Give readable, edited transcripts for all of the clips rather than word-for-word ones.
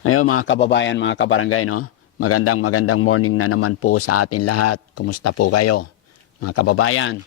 Ayun mga kababayan, mga kabarangay, no? Magandang morning na naman po sa atin lahat. Kumusta po kayo? Mga kababayan,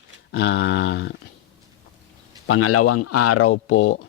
pangalawang araw po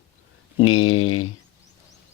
ni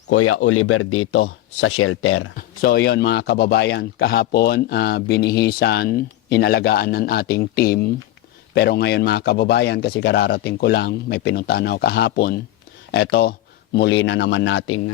Kuya Oliver dito sa shelter. So yun mga kababayan, kahapon binihisan, inalagaan ng ating team. Pero ngayon mga kababayan, kasi kararating ko lang, may pinuntahan ako kahapon. Eto, muli na naman nating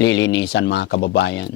lilinisan mga kababayan.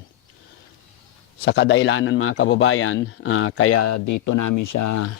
Sa kadailanan mga kababayan, kaya dito namin siya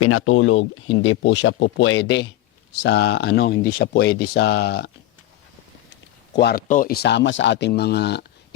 pinatulog, hindi po siya po pwede sa hindi siya pwede sa kwarto isama sa ating mga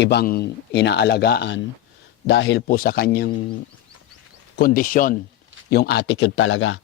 ibang inaalagaan dahil po sa kanyang kondisyon, yung attitude talaga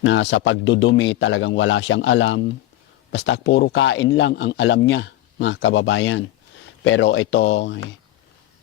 na sa pagdudumi talagang wala siyang alam, basta puro kain lang ang alam niya mga kababayan. Pero ito,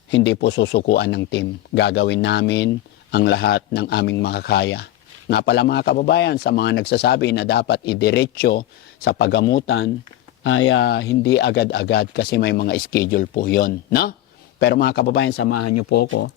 hindi po susukuan ng team. Gagawin namin ang lahat ng aming makakaya. Nga pala mga kababayan, sa mga nagsasabi na dapat idiretso sa paggamutan, ay hindi agad-agad kasi may mga schedule po yon, no? Pero mga kababayan, samahan niyo po ako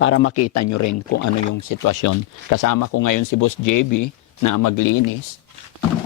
para makita niyo rin kung ano yung sitwasyon. Kasama ko ngayon si Boss JB na maglinis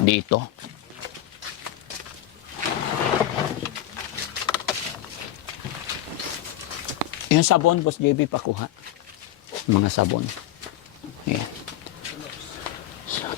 dito. Yung sabon, Boss JB, pakuha. Mga sabon. Ayan.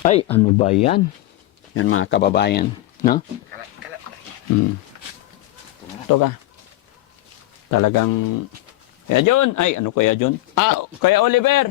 Ay, ano ba yan? Yan mga kababayan. No? Ito ka. Talagang... Kaya John. Ay, ano Kuya John? Kuya Oliver.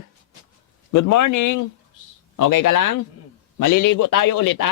Good morning. Okay ka lang? Maliligo tayo ulit,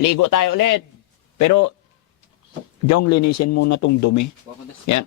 Ligo tayo ulit. Pero, Jong, linisin muna tong dumi. Yan.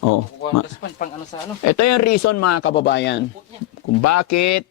Oh, ito yung reason mga kababayan kung bakit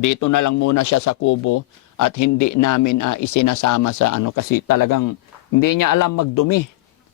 dito na lang muna siya sa kubo at hindi namin isinasama sa kasi talagang hindi niya alam magdumi.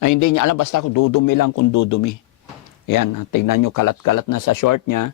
Hindi niya alam, basta dudumi lang kung dudumi. Yan, tingnan nyo, kalat-kalat na sa short niya.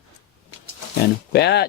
Yan. Kaya,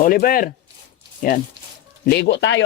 Oliver, yan. Ligo tayo,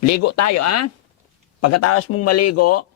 Ligo tayo, Pagkatapos mong maligo,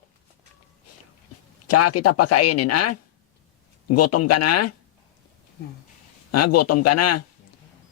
tsaka kita pakainin, Gutom ka na? Gutom ka na.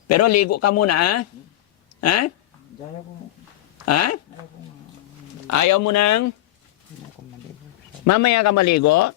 Pero ligo ka muna, Ayaw mo nang? Mamaya ka maligo?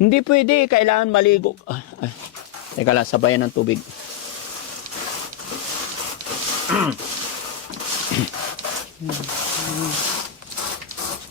Hindi pwede, kailangan maligo. Teka lang, sabayan ng tubig.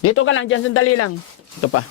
Dito ka lang, dyan sandali lang. Ito pa.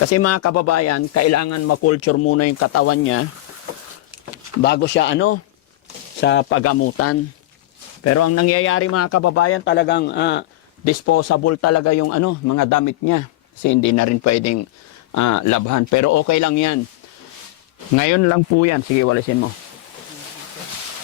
Kasi mga kababayan, kailangan makulture muna yung katawan niya bago siya sa pagamutan. Pero ang nangyayari mga kababayan, talagang disposable talaga yung mga damit niya. Kasi hindi na rin pwedeng labhan. Pero okay lang yan. Ngayon lang po yan. Sige, walisin mo.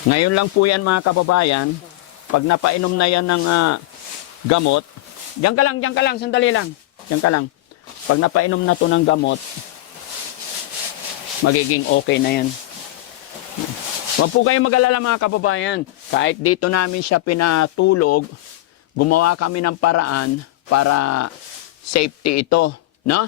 Ngayon lang po yan mga kababayan. Pag napainom na yan ng gamot, diyan ka lang, sandali lang. Diyan ka lang. Pag napainom na to ng gamot, magiging okay na yan. Huwag po kayong mag-alala mga kababayan. Kahit dito namin siya pinatulog, gumawa kami ng paraan para safety ito, no?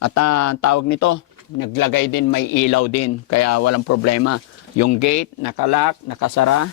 At tawag nito, naglagay din, may ilaw din, kaya walang problema. Yung gate, nakalock, nakasara,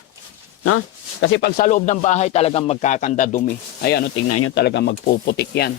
no? Kasi pag sa loob ng bahay talagang magkakanda dumi. Ayan, tingnan nyo, talagang magpuputik yan.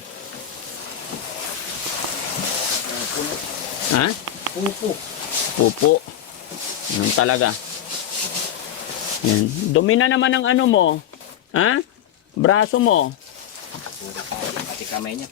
Pupo. Yan talaga. Yan. Dumi na naman ang mo. Braso mo. Pati kamay niya.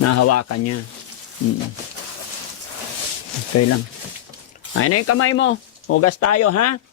Nahawakan niya. Okay lang. Ayun na yung kamay mo. Hugas tayo,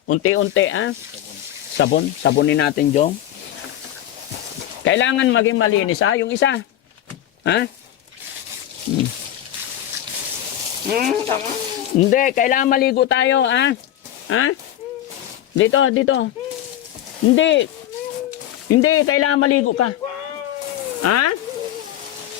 Unti-unti, Sabunin natin, Jong. Kailangan maging malinis, yung isa. Hindi, kailangan maligo tayo, Dito. Hindi, kailangan maligo ka.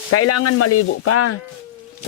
Kailangan maligo ka.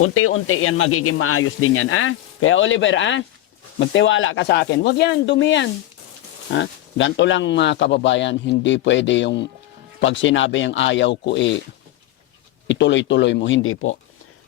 Unti-unti yan, magiging maayos din yan, Kaya Oliver, magtiwala ka sa akin. Wag yan, dumi yan. Ganto lang mga kababayan, hindi pwede yung pag sinabi yung ayaw ko ituloy-tuloy mo, hindi po.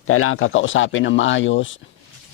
Kailangan kakausapin ng maayos.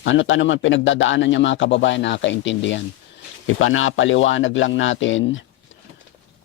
Ano ta naman pinagdadaanan niya mga kababayan, nakakaintindihan. Ipanapaliwanag lang natin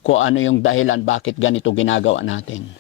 kung ano yung dahilan bakit ganito ginagawa natin.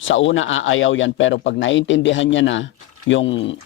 Sa una aayaw yan, pero pag naiintindihan niya na yung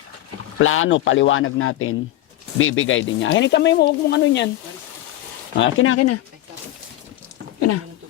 plano, paliwanag natin, bibigay din niya. Akin kamay mo, huwag mong ano yan. Akin na.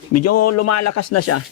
Medyo lumalakas na siya.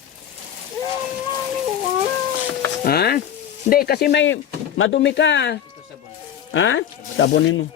Ha? Hindi, kasi may madumi ka. Ito sabon. Ha? Sabunin mo.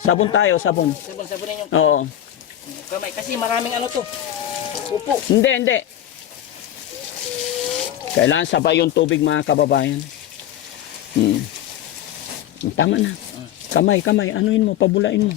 Sabon tayo, sabon. Sabunin yung Oo. kamay. Kasi maraming ano to. Upo. Hindi. Kailangan sabay yung tubig mga kababayan. Tama na. Kamay. Anuin mo, pabulain mo.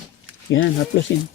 Yan, haplusin.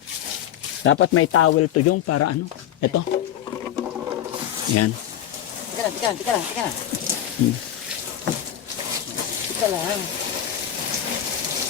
Dapat may towel to yung para ano. Ito. Yan. Tika lang. Tika lang.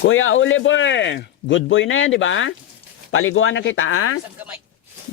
Kuya Oliver, good boy na yan, di ba? Paliguan na kita, ah? Isang kamay.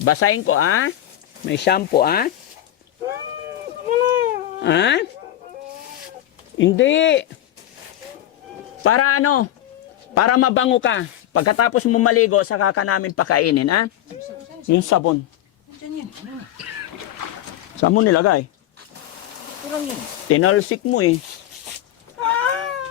Basahin ko, ah? May shampoo, ah? Ha? Hindi. Para ano? Para mabango ka. Pagkatapos mo maligo, saka ka namin pakainin, ah? Yung sabon. Diyan yun. Ano? Saan mo nilagay? Ito lang yun. Tinalsik mo, eh.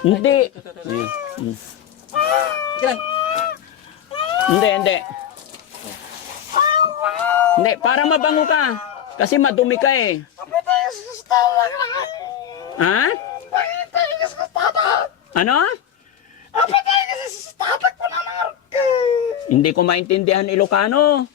Hindi. Ayan. Tika lang. Hindi. Hindi, para mabango ka. Kasi madumi ka, eh. Ha? Ano? Hindi ko maintindihan Ilocano.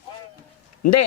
Hindi.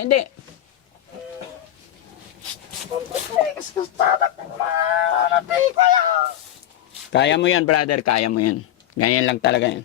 Kaya mo yan, brother. Kaya mo yan. Ganyan lang talaga yan.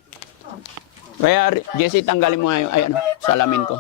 Kaya, Jesse, tanggalin mo nga yung salamin ko.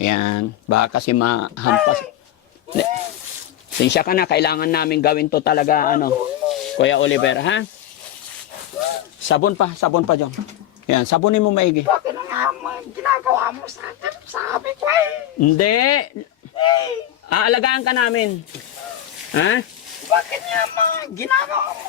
Yan. Baka kasi mahampas. Hindi. Sinsya ka na. Kailangan namin gawin to talaga, Kuya Oliver, ha? Sabon pa, John. Yan, sabunin mo maigi. Bakit nga ginagawa mo sa akin? Sabi ko Hindi. Aalagaan ka namin. Ha? bakit nga ginagawa mo?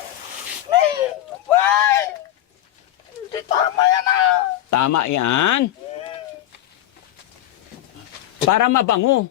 Hindi tama yan Tama yan. Para mabango.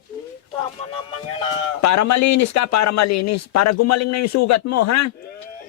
Tama naman yan Para malinis ka, para malinis. Para gumaling na yung sugat mo, ha?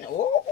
Oo.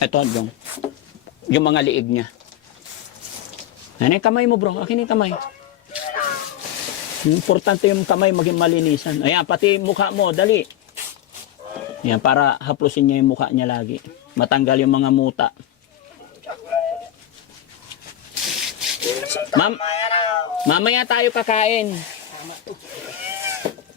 Ito, yung mga liig niya. Ano yung kamay mo, bro? Akin yung kamay. Importante yung kamay maging malinisan. Ayan, pati mukha mo, dali. Ayan, para haplusin niya yung mukha niya lagi. Matanggal yung mga muta. Mamaya tayo kakain.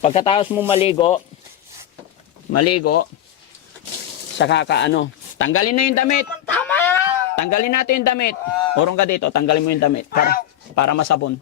Pagkatapos mo maligo, saka ka tanggalin na yung damit. Tama yan Tanggalin natin yung damit. Urong ka dito, tanggalin mo yung damit para masabon.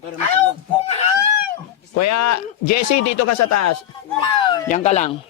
Kuya Jesse, dito ka sa taas. Yan ka lang.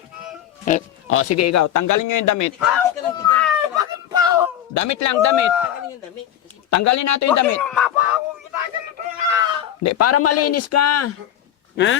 Sige ikaw, tanggalin nyo yung damit. Bakit pa Damit lang, damit. Tanggalin yung damit. Kasi Tanggalin natin yung damit. mabaho ginaganito Hindi, para malinis ka. Ha?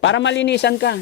Para malinisan ka.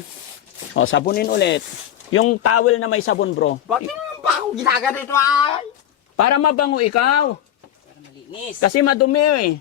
Sabunin ulit. Yung towel na may sabon, bro. Bakit mabaho ginaganito Para mabango ikaw. para malinis. Kasi madumi eh.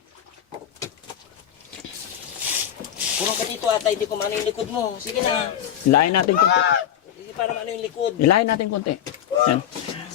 Purong ka dito ata, hindi ko maano yung likod mo. Sige na. Ilahin natin konti. Sige para maano yung likod. Ilahin natin konti. Yan.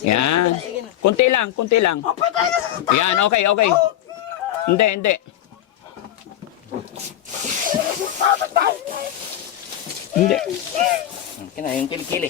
Yan. Sige na. Kunti lang. Yan, okay. Hindi. Hindi. Okay na, yung kilikili.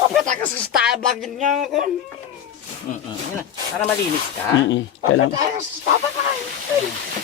Kapit ako sa style bakit nga ako Yun na. Para malinis ka. Kailangan. Kapit ako sa style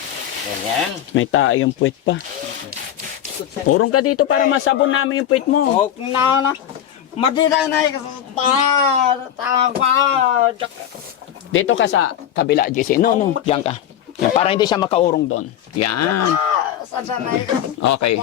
Ganyan. May tae yung puwet pa. Urong ka dito para masabon namin yung puwet mo. Okay na Madira na kasi Dito ka sa kabila, JC. No, diyan ka. Yan, para hindi siya makaurong doon. Yan. Okay.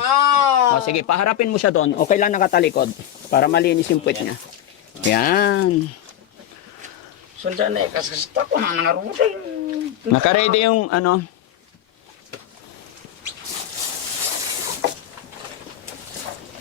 Sige, paharapin mo siya doon. Okay lang nakatalikod. Para malinis yung puwet niya. Yan. Sundan na kasi ko na nangarutin. Naka-ready yung ano.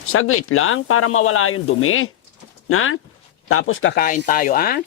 Saglit lang para mawala yung dumi. Na? Tapos kakain tayo, ah?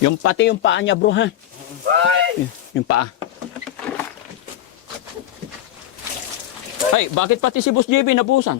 Yung pati yung paa niya, bro, ha? Yung paa. Ay, bakit pati si Boss JB nabusan?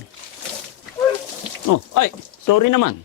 Oh, ay, sorry naman.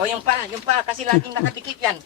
O yung pa, kasi laging nakadikit yan.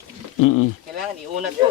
Kailangan iunat ko.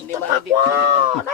Hindi maibig.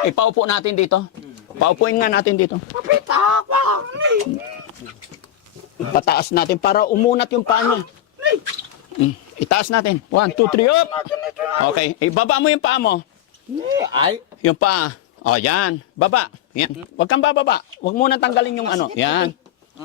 Ipaupo natin dito. Paupuin nga natin dito. Pataas natin para umunat yung paa niya. Itaas natin. 1, 2, 3, up! Okay, ibaba mo yung paa mo. Ay, Yung paa. O, yan. Baba. Yan. Huwag kang bababa. Huwag muna tanggalin yung ano. Yan.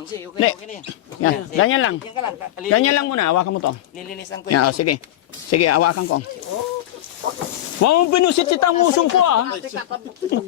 Sige, Ne. okay na yan. Yan. Ganyan lang. Yan ka lang. Ganyan lang muna. Hawakan mo to. Lilinisan ko Yan, o, sige. Sige, hawakan ko. Huwag mo binusit ang usong ko, ah.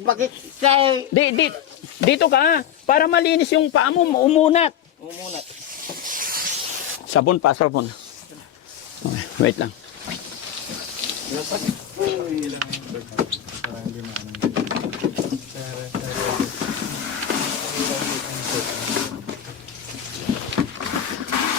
bakit kay... Dito ka, para malinis yung paa mo, umunat. Umunat. Sabon pa, sabon. Okay, wait lang.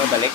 Pabalik.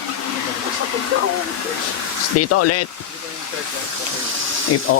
Dito ulit.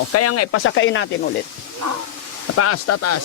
Kaya nga, pasakayin natin ulit. Taas, tataas.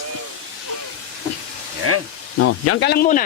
Yan. No, diyan ka lang muna.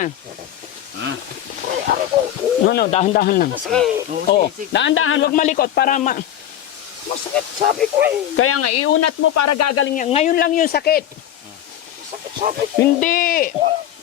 No, dahan-dahan lang. Oh, dahan-dahan, wag malikot para Masakit sabi ko eh. Kaya nga, iunat mo para gagaling yan. Ngayon lang yung sakit. Masakit sabi ko. Hindi.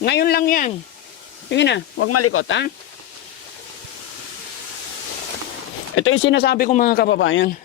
Ngayon lang yan. Sige na, wag malikot, ha? Ito yung sinasabi ko, mga kababayan.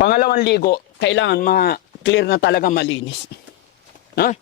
Pangalawang ligo, kailangan ma-clear na talaga malinis. Ha?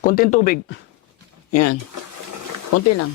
Kunting tubig. Yan. Kunti lang.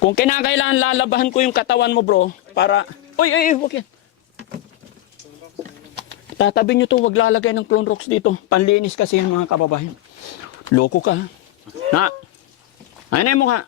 Kung kinakailangan, lalabahan ko yung katawan mo, bro. Para... Uy, wag yan. Tatabi nyo to, wag lalagay ng Clone-Rox dito. Panlinis kasi yan, mga kababayan. Loko ka, ha? Na? Ano yung mukha?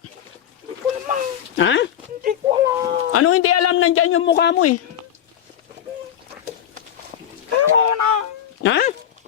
Hindi ko naman, Ha? hindi ko alam. Ano hindi alam, nandyan yung mukha mo, eh. Ewan na. Ha?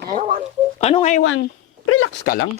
Ewan ko. Anong ewan? Relax ka lang.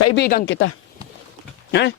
Kaibigan kita. Ha?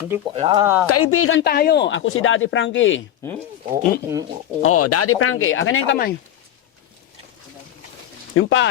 Hindi ko alam. Kaibigan tayo. Ako si Daddy Frankie. Oo. Oh, Daddy Frankie. Akin na yung kamay. Yung pa.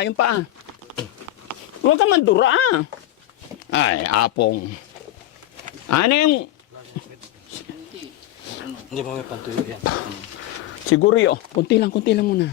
Huwag ka mandura, ah. Ay, apong. Ano yung... Hindi ba may pantuyo yan? Siguro yun. Kunti lang muna.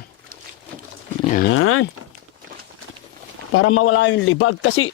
Yan. Para mawala yung libag. Kasi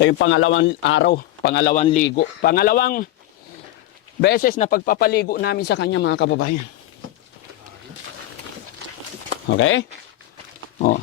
ito yung pangalawang araw. Pangalawang ligo. Pangalawang beses na pagpapaligo namin sa kanya, mga kababayan. Okay? Oh.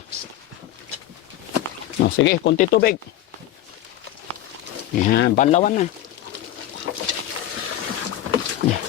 Oh, sige, kunti tubig. Yan, banlawan na. Yan.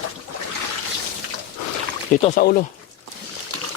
Dito sa ulo.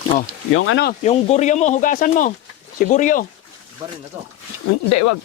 Oh, yung ano, yung guryo mo, hugasan mo. Si guryo. Baril na to. Hindi, wag.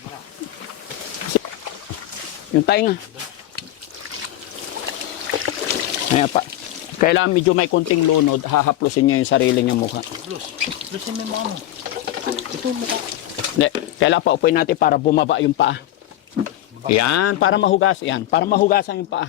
Yung tainga. Ayan pa. Kailangan medyo may kunting lunod, hahaplusin niya yung sarili niya mukha. Lusin mo yung mukha mo. Ito yung mukha. Hindi, kailangan pa upuin natin para bumaba yung paa. Yan, para mahugas. Yan, para mahugasan yung paa.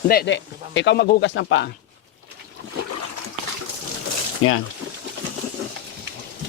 Hindi. Ikaw maghugas ng paa. Yan.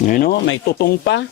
Yan o, may tutong pa.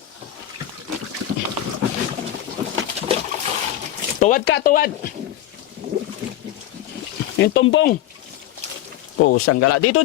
Tuwad ka, tuwad. Yung tumbong. Pusang gala. Dito.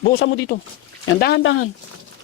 Buhusan mo dito. Yan, dahan.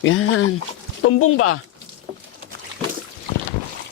Yan. Tumbong ba?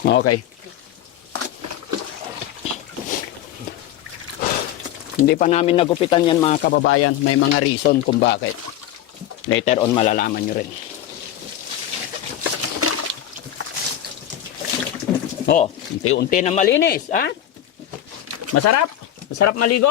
Okay. Hindi pa namin nagupitan yan, mga kababayan. May mga reason kung bakit. Later on, malalaman nyo rin. Oh, unti-unti na malinis, ha? Masarap? Masarap maligo?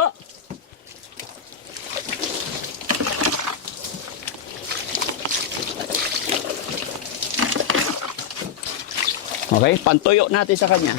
Okay, pantuyo natin sa kanya.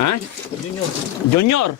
Ha? Junior.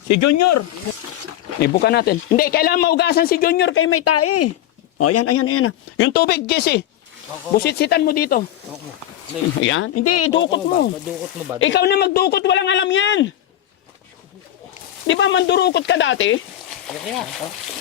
Si Junior. Ibuka natin. Hindi, kailangan maugasan si Junior kay may tae. O, yan. Yung tubig, Jesse. Busit-sitan mo dito. Yan. Hindi, dukot mo. Ikaw na magdukot, walang alam yan. Di ba mandurukot ka dati?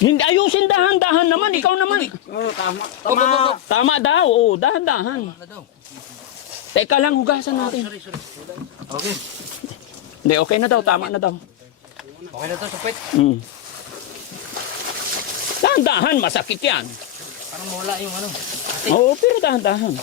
Hindi, ayusin dahan-dahan naman. Ikaw naman. Tama. Tama daw. Oo, dahan-dahan. Teka lang, hugasan natin. Okay. Hindi, okay na daw. Tama na daw. Okay na to, supit. Dahan-dahan, masakit yan. Parang mawala yung ano. Oo, pero dahan-dahan.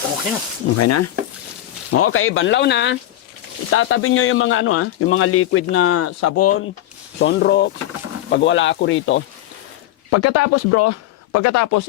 Okay na. Okay na? Okay, banlaw na. Itatabi nyo yung mga yung mga liquid na sabon, sunrock, pag wala ako rito. Pagkatapos bro,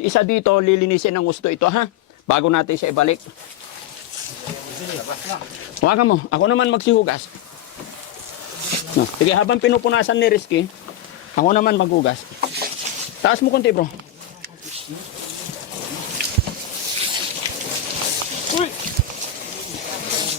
isa dito, lilinisin ng gusto ito ha, bago natin siya ibalik. Huwagan mo, ako naman magsihugas. No, sige, habang pinupunasan ni Rizky, ako naman maghugas. Taas mo konti bro. Uy!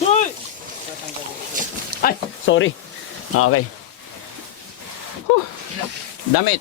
Uy! Ay, sorry. Okay. Damit.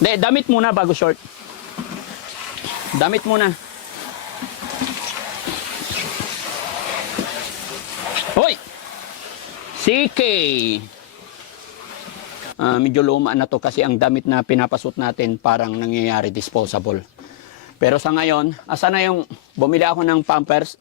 Hindi, damit muna bago short. Damit muna. Hoy! CK! Medyo luma na to kasi ang damit na pinapasot natin parang nangyayari disposable. Pero sa ngayon, asa na yung bumili ako ng Pampers?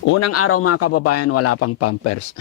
Unang araw mga kababayan, wala pang Pampers.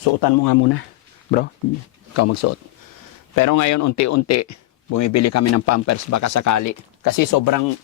Suotan mo nga muna, bro. Ikaw magsuot. Pero ngayon, unti-unti, bumibili kami ng Pampers baka sakali. Kasi sobrang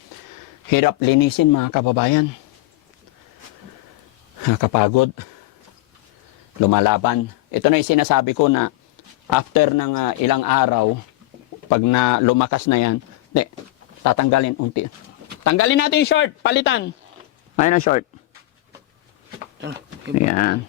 hirap linisin mga kababayan. Nakakapagod. Lumalaban. Ito na yung sinasabi ko na after ng ilang araw, pag na lumakas na yan, tatanggalin unti. Tanggalin natin yung short, palitan. Ayun ang short. Ayan.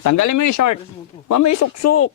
Tanggalin mo yung short. Huwag may suksok.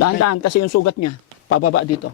Dahan-dahan kasi yung sugat niya. Pababa dito.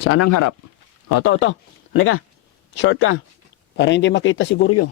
Saan ang harap? O, to. Halika. Short ka. Para hindi makita siguro yun.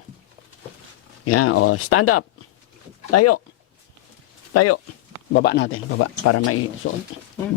Yan, o. Stand up. Tayo. Baba natin. Baba. Para maisuot.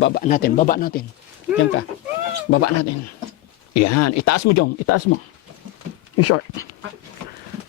Baba natin. Diyan ka. Baba natin. Yan. Itaas mo, Jong. Itaas mo. Yung short.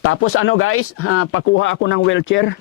Tapos guys, pakuha ako ng wheelchair.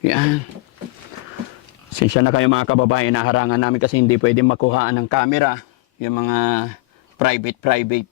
Yan. Sinsya na kayo mga kababayan, naharangan namin kasi hindi pwede makuhaan ng camera. Yung mga private.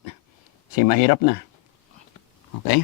Kasi mahirap na. Okay?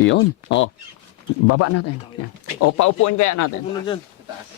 Yun. O. Baba natin. Yan. O, paupuin kaya natin.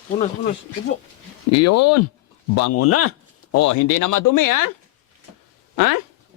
Unos. Upo. Yun. Bango na. O, hindi na madumi, ha? Ha?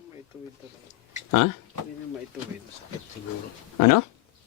Maituwid talaga. Ha? Hindi niya maituwid. Sakit siguro. Ano?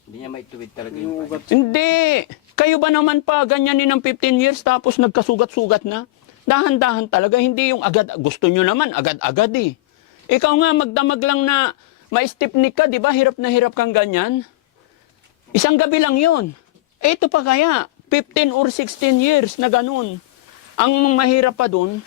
Hindi niya maituwid talaga yung Ugat. Hindi. Kayo ba naman pa ganyanin ng 15 years tapos nagkasugat-sugat na? Dahan-dahan talaga. Hindi yung agad. Gusto nyo naman, agad-agad eh. Ikaw nga, magdamag lang na ma-stipnik ka, di ba? Hirap na hirap kang ganyan. Isang gabi lang yun. Ito pa kaya, 15 or 16 years na ganun. Ang mahirap pa dun,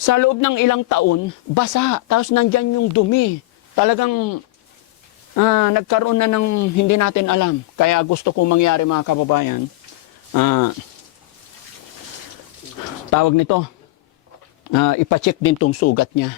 sa loob ng ilang taon, basa. Tapos nandyan yung dumi. Talagang nagkaroon na ng hindi natin alam. Kaya gusto kong mangyari mga kababayan, tawag nito, ipacheck din tong sugat niya.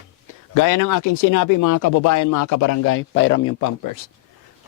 Gaya ng aking sinabi mga kababayan, mga kabarangay, pairam yung Pampers.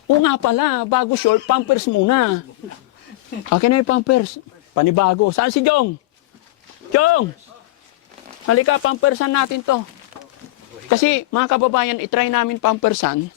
O nga pala, bago short, Pampers muna. Akin na yung Pampers. Panibago. Saan si Jong? Jong! Halika, Pampersan natin to. Kasi mga kababayan, itry namin Pampersan.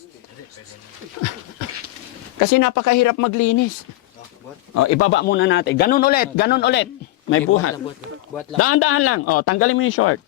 Kasi napakahirap maglinis. O, ibaba muna natin. Ganun ulit. May buhat. Dahan-dahan lang. O, tanggalin mo yung short.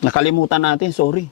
Nakalimutan natin, sorry.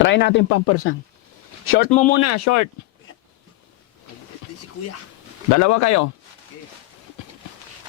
Try natin Pampersan. Short mo muna, short. Si kuya. Dalawa kayo.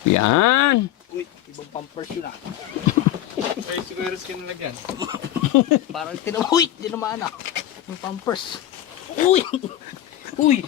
Yan. Uy, ibang Pampers yun ah. Ay, siguro skin na lagyan. Parang tinamuy. Di naman ah. Yung pampers. Uy! Uy!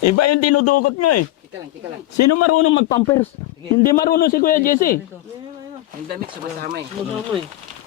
Iba yung dinudugot nyo eh. Tika lang. Sino marunong mag-pampers? Hindi marunong si Kuya Jesse. Yung damit sumasama eh.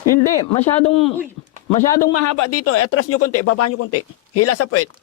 Hindi, masyadong mahaba dito. Atras nyo konti, baba nyo konti. Hila sa puwet.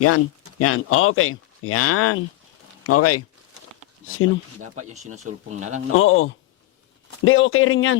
Yan, yan. Okay. Yan. Okay. Sino? Dapat yung sinusulpong na lang, no? Oo. Hindi, okay rin yan.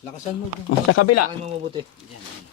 Lakasan mo. Sa kabila. Lakasan mo mabuti.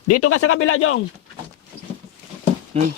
Dito ka sa kabila, Jong.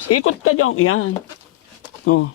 Ikot ka, Jong. Yan. Oh.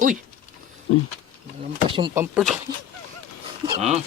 Uy! Lampas yung pampers. Ah.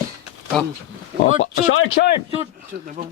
Short, short.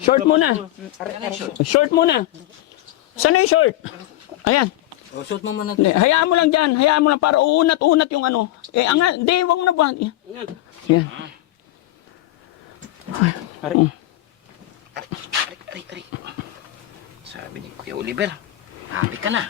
Short muna. Short muna. Saan na yung short? Ayan. O, shoot mo muna. Hindi, hayaan mo lang dyan. Hayaan mo lang para uunat-unat yung ano. Hindi, wag mo na buhan. Yan. Ari. Sabi ni Kuya Oliver, happy ka na.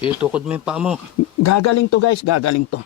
Itukod mo yung paa mo. Gagaling to guys, gagaling to.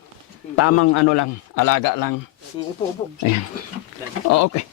Tamang ano lang, alaga lang. Upo. Ayan. Okay.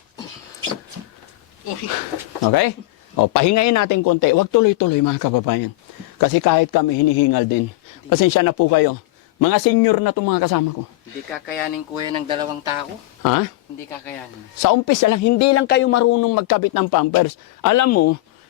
Okay? O, pahingayin natin konti. Huwag tuloy-tuloy mga kababayan. Kasi kahit kami hinihingal din. Pasensya na po kayo. Mga senior na itong mga kasama ko. Hindi kakayanin kuya ng 2 tao. Ha? Hindi kakayanin. Sa umpisa lang, hindi lang kayo marunong magkabit ng pampers. Alam mo,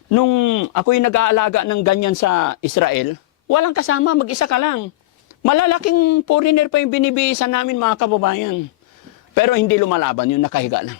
nung ako'y nag-aalaga ng ganyan sa Israel, walang kasama, mag-isa ka lang. Malalaking foreigner pa yung binibihisan namin mga kababayan. Pero hindi lumalaban, yung nakahiga lang.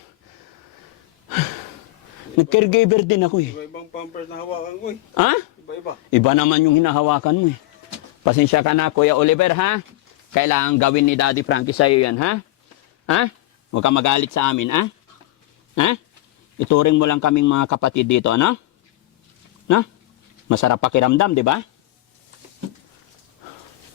Nag-caregiver din ako eh. Iba-ibang pampers na hawakan ko eh. Ha? Iba-iba. Iba naman yung hinahawakan mo eh. Pasensya ka na, Kuya Oliver, ha? Kailangan gawin ni Daddy Frankie sa'yo yan, ha? Ha? Huwag ka magalit sa amin, ha? Ha? Ituring mo lang kaming mga kapatid dito, ano? No? Masarap pakiramdam, di ba?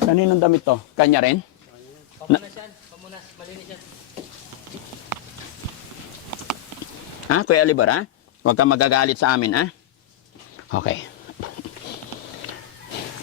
Kaninong damit to? Kanya rin? Pamunas yan. Pamunas. Malinis yan. Ha, Kuya Oliver, ha? Huwag ka magagalit sa amin, ha? Okay.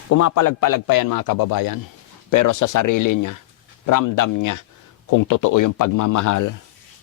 Pumapalag-palag pa yan, mga kababayan. Pero sa sarili niya, ramdam niya kung totoo yung pagmamahal.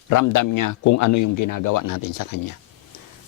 Ramdam niya kung ano yung ginagawa natin sa kanya.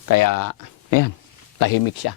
Kaya, ayan, tahimik siya.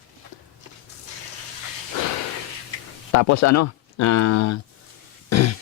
Tapos ano,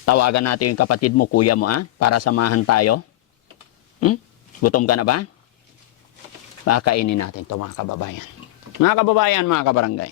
tawagan natin yung kapatid mo, kuya mo, para samahan tayo. Gutom ka na ba? Pakainin natin ito, mga kababayan. Mga kababayan, mga kabarangay,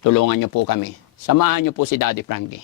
tulungan niyo po kami. Samahan niyo po si Daddy Frankie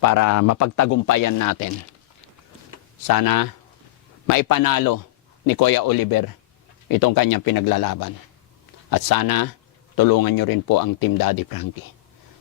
para mapagtagumpayan natin. Sana maipanalo ni Kuya Oliver itong kanyang pinaglalaban. At sana tulungan niyo rin po ang Team Daddy Frankie.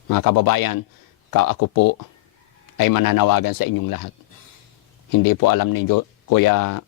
Mga kababayan, ako po ay mananawagan sa inyong lahat. Hindi po alam ni Kuya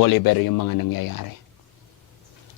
Oliver yung mga nangyayari.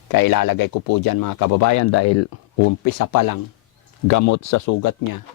Kaya ilalagay ko po dyan, mga kababayan, dahil umpisa pa lang gamot sa sugat niya.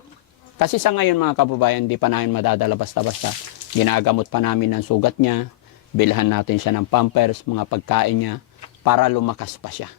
Kasi sa ngayon, mga kababayan, hindi pa namin madadala basta-basta. Ginagamot pa namin ang sugat niya, bilhan natin siya ng pampers, mga pagkain niya, para lumakas pa siya.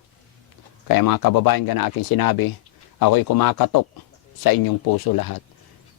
Kaya mga kababayan, gana aking sinabi, ako'y kumakatok sa inyong puso lahat.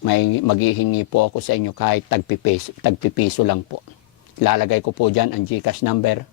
Maghihingi po ako sa inyo kahit tagpipiso lang po. Ilalagay ko po dyan ang GCash number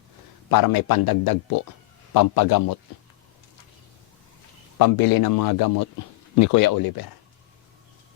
para may pandagdag po, pampagamot, pambili ng mga gamot ni Kuya Oliver.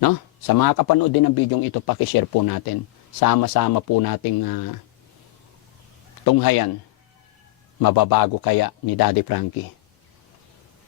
No? Sa mga kapanood din ng video ito, pakishare po natin. Sama-sama po nating tunghayan. Mababago kaya ni Daddy Frankie?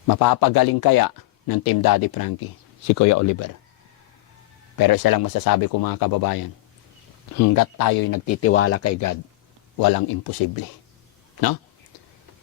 Mapapagaling kaya ng Team Daddy Frankie si Kuya Oliver? Pero isa lang masasabi ko, mga kababayan, hanggat tayo'y nagtitiwala kay God, walang imposible. No?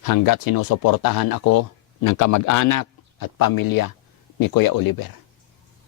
Hanggat sinusuportahan ako ng kamag-anak at pamilya ni Kuya Oliver.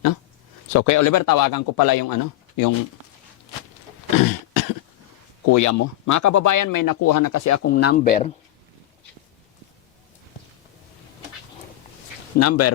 No? So Kuya Oliver, tawagan ko pala yung yung kuya mo. Mga kababayan, may nakuha na kasi akong number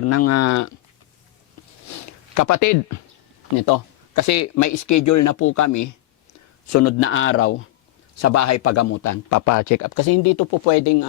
ng kapatid nito. Kasi may schedule na po kami sunod na araw sa bahay pagamutan, papa-check up. Kasi hindi ito po pwedeng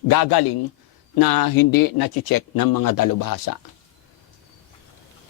gagaling na hindi na-check ng mga dalubhasa.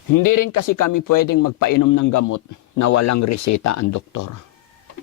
Hindi rin kasi kami pwedeng magpainom ng gamot na walang reseta ang doktor.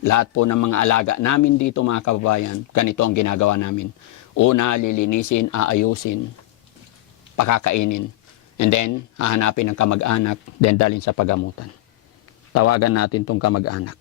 Lahat po ng mga alaga namin dito mga kababayan, ganito ang ginagawa namin. Una, lilinisin, aayusin, pakakainin. And then, hahanapin ng kamag-anak, then dalhin sa pagamutan. Tawagan natin tong kamag-anak.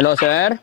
Hello, sir?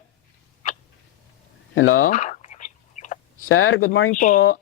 Hello? Sir, good morning po.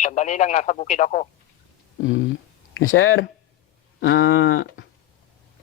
Sandali lang, nasa bukid ako. Sir,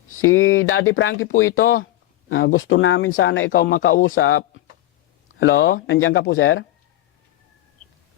si Daddy Frankie po ito. Gusto namin sana ikaw makausap. Hello? Nandiyan ka po, sir?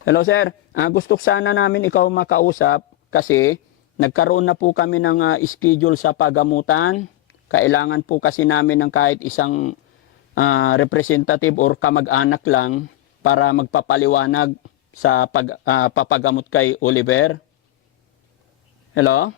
Hello, sir. Gusto sana namin ikaw makausap kasi nagkaroon na po kami ng schedule sa pagamutan. Kailangan po kasi namin ng kahit isang representative or kamag-anak lang para magpapaliwanag sa papagamot kay Oliver. Hello?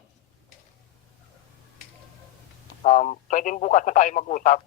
Pwedeng bukas na tayo mag-usap.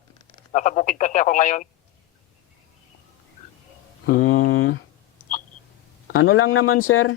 Nasa bukid kasi ako ngayon. Ano lang naman, sir?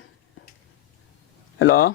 Hello?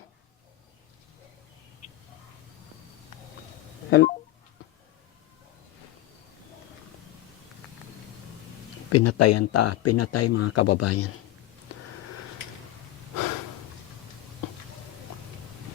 Hello? Pinatay mga kababayan.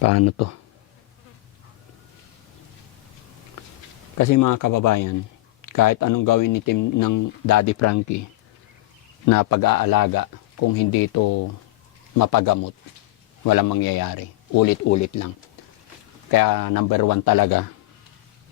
Paano to? Kasi mga kababayan, kahit anong gawin ni Tim ng Daddy Frankie na pag-aalaga, kung hindi ito mapagamot, walang mangyayari. Ulit-ulit lang. Kaya number 1 talaga,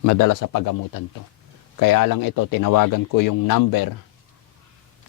madala sa pagamutan to. Kaya lang ito, tinawagan ko yung number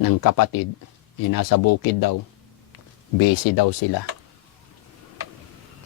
ng kapatid, nasa bukid daw, busy daw sila.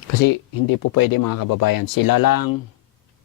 Kasi hindi po pwede mga kababayan, sila lang,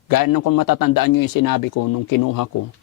gaya nung kung matatandaan nyo yung sinabi ko nung kinuha ko,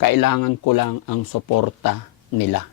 kailangan ko lang ang suporta nila.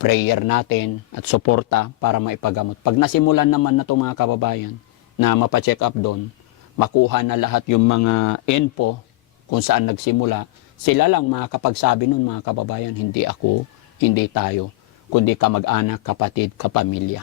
Prayer natin at suporta para maipagamot. Pag nasimulan naman na ito mga kababayan, na mapacheck up doon, makuha na lahat yung mga info kung saan nagsimula, sila lang makakapagsabi nun mga kababayan, hindi ako, hindi tayo, kundi kamag-anak, kapatid, kapamilya,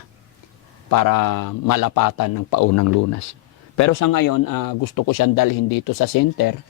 para malapatan ng paunang lunas. Pero sa ngayon, gusto ko siyang dalhin dito sa center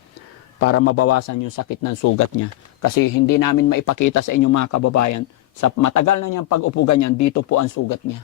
para mabawasan yung sakit ng sugat niya. Kasi hindi namin maipakita sa inyo mga kababayan, sa matagal na niyang pag-upo ganyan, dito po ang sugat niya.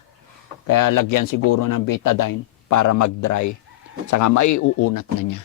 Kaya lagyan siguro ng betadine para mag-dry, saka maiuunat na niya.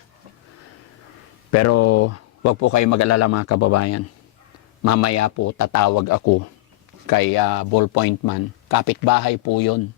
Pero wag po kayo mag-alala mga kababayan. Mamaya po tatawag ako kay Ballpoint Man. Kapitbahay po yon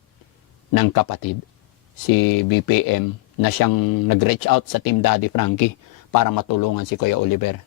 ng kapatid, si BPM, na siyang nag-reach out sa Team Daddy Frankie para matulungan si Kuya Oliver.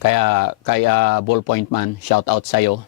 Kaya Ballpoint Man, shout out sa'yo.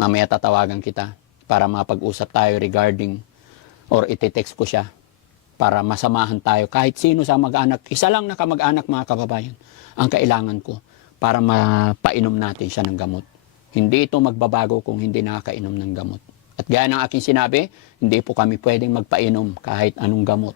Mamaya tatawagan kita para mapag-usap tayo regarding, or iti-text ko siya para masamahan tayo. Kahit sino sa mag-anak, isa lang na kamag-anak mga kababayan, ang kailangan ko para mapainom natin siya ng gamot. Hindi ito magbabago kung hindi nakakainom ng gamot. At gaya ng aking sinabi, hindi po kami pwedeng magpainom kahit anong gamot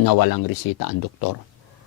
na walang resita ang doktor.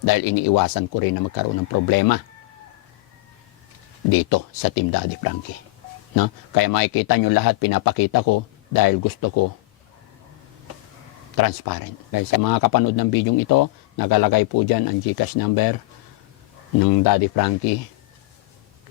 Dahil iniiwasan ko rin na magkaroon ng problema dito sa Team Daddy Frankie. No? Kaya makikita nyo lahat, pinapakita ko dahil gusto ko transparent. Kaya sa mga kapanood ng video ito, nakalagay po dyan ang GCash number ng Daddy Frankie.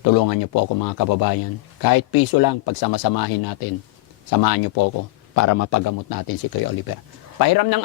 Tulungan nyo po ako mga kababayan. Kahit piso lang, pagsamasamahin natin, samahan nyo po ako para mapagamot natin si Kuya Oliver. Pahiram ng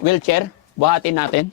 wheelchair, buhatin natin.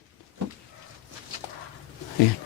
Ayan.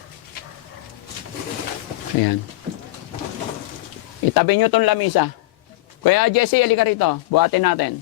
Ayan. Itabi nyo itong lamisa. Kuya Jesse, halika rito. Buhatin natin.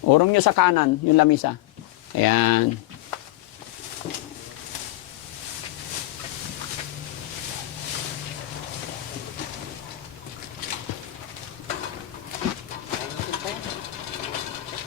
Urong nyo sa kanan, yung lamisa. Ayan.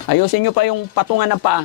Ayusin nyo pa yung patungan ng paa.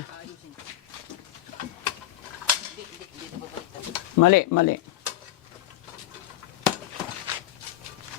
Mali.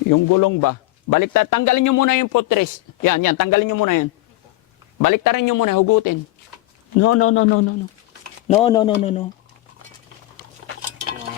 Yung gulong ba? Baliktad. Tanggalin nyo muna yung footrest. Yan, yan. Tanggalin nyo muna yan. Baliktarin nyo muna. Hugutin. No, no, no, no, no, no. No, no, no, no, no.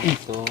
Ito.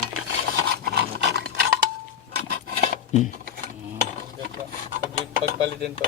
Pagpalitin pa.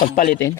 Pagpalitin.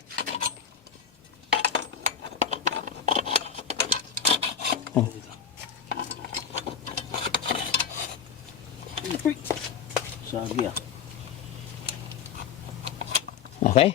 Oh. Sabi ah. Okay?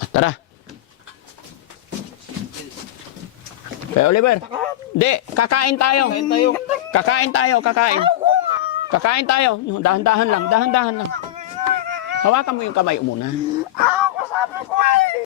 Ah, tara. Kaya Oliver. Di, kakain tayo. Kakain tayo, kakain. Kakain tayo. Dahan-dahan lang, dahan-dahan lang. Hawakan mo yung kamay muna.